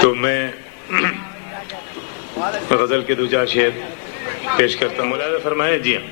تو میں غزل کے دو چار شعر پیش کرتا ہوں. ملاحظہ فرمائے. جی ہاں.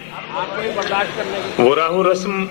وہ راہ و رسم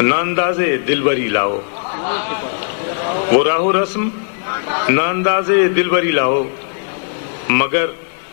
نانداز دلبری لاؤ، وہ راہ و رسم نانداز دلبری لاؤ، مگر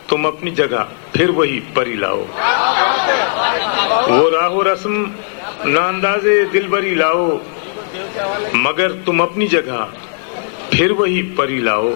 تم اپنی جگہ پھر وہی پری لاؤ. وہ راہ و رسم نانداز دلبری لاؤ، مگر تم اپنی جگہ پھر وہی پری لاؤ.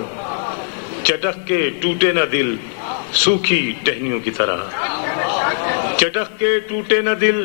چٹک کے ٹوٹے نہ دل سوکھی ٹہنیوں کی طرح، چٹک کے ٹوٹے نہ دل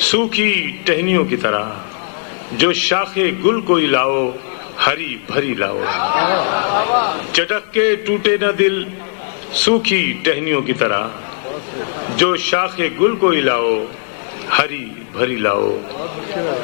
سوکھی ٹہنیوں کی طرح، جو شاخ گل کوئی لاؤ ہری بھری لاؤ. چٹک کے ٹوٹے نہ دل سوکھی ٹہنیوں کی طرح، جو شاخ گل کوئی لاؤ ہری بھری لاؤ.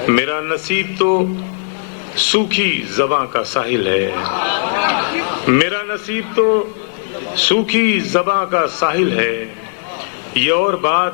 میرا نصیب تو سوکھی زباں کا ساحل ہے، میرا نصیب تو سوکھی زباں کا ساحل ہے. یہ اور بات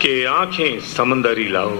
کہ آنکھیں سمندری لاؤ.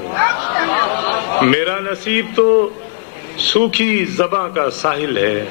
میرا نصیب تو سوکھی زباں کا ساحل ہے،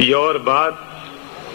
یہ اور بات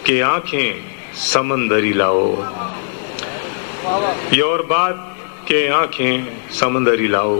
کہ آنکھیں سمندری لاؤ. یہ اور بات کہ آنکھیں سمندری لاؤ.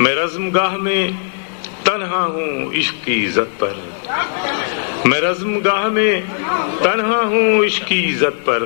میں رزم گاہ میں تنہا ہوں عشق کی عزت پر، میں رزم گاہ میں تنہا ہوں عشق کی عزت پر،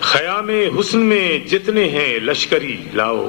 خیام حسن میں جتنے ہیں لشکری لاؤ.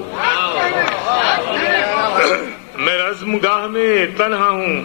میں رزم گاہ میں تنہا ہوں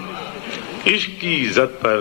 عشق کی عزت پر،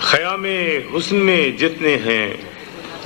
خیام حسن میں جتنے ہیں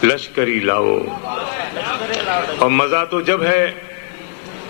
لشکری لاؤ. اور مزہ تو جب ہے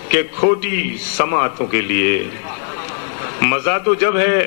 کہ کھوٹی سماعتوں کے لیے، مزہ تو جب ہے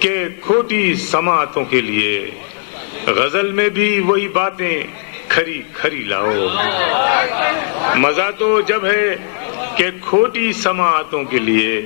کہ کھوٹی سماعتوں کے لیے، غزل میں بھی وہی باتیں کھری کھری لاؤ. مزہ تو جب ہے کہ کھوٹی سماعتوں کے لیے،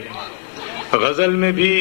غزل میں بھی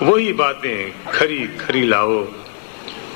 وہی باتیں کھری کھری لاؤ.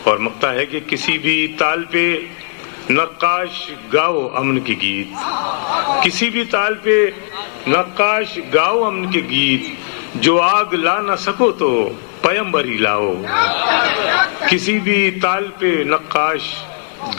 اور مقطع ہے کہ کسی بھی تال پہ نقاش گاؤ امن کے گیت، کسی بھی تال پہ نقاش گاؤ امن کے گیت، جو آگ لا نہ سکو تو پیمبری لاؤ. کسی بھی تال پہ نقاش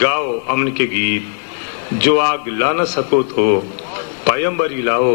گاؤ امن کے گیت، جو آگ لا نہ سکو تو پیمبری لاؤ.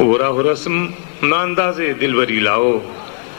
وہ راہ و رسم نانداز دلبری لاؤ،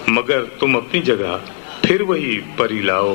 مگر تم اپنی جگہ پھر وہی پری لاؤ.